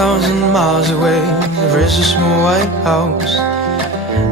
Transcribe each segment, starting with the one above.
6,000 miles away, there is a small white house.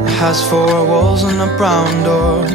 It has 4 walls and a brown door.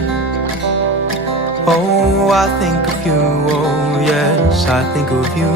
Oh, I think of you, oh yes, I think of you.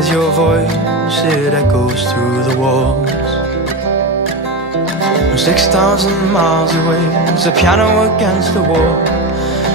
As your voice, it echoes through the walls. 6,000 miles away, there's a piano against the wall.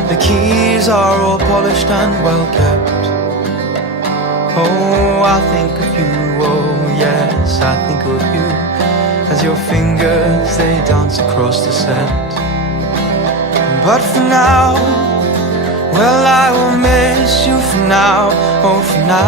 The keys are all polished and well kept. Oh, I think of you, oh yes, I think of you. As your fingers, they dance across the set. But for now, well, I will miss you for now, oh for now.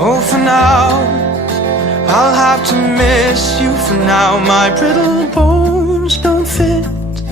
Oh for now, I'll have to miss you for now. My brittle bones don't fit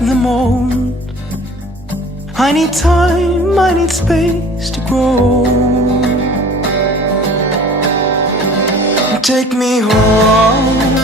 the mold. I need time, I need space to grow. Take me home,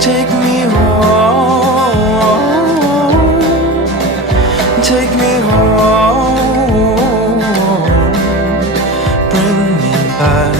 take me home, take me home, bring me back.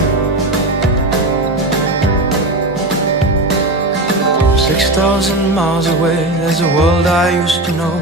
6,000 miles away, there's a world I used to know.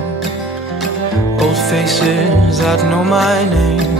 Old faces that know my name.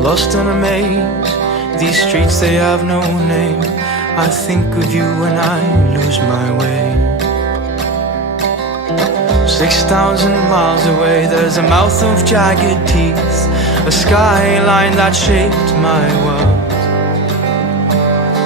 Lost in a maze, these streets they have no name. I think of you when I lose my way. 6,000 miles away, there's a mouth of jagged teeth, a skyline that shaped my world.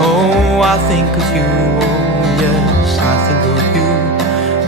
Oh, I think of you, oh yes, I think of you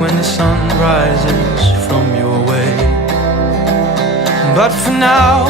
when the sun rises from your way. But for now,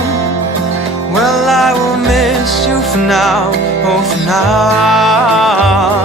well, I will miss you for now, oh for now.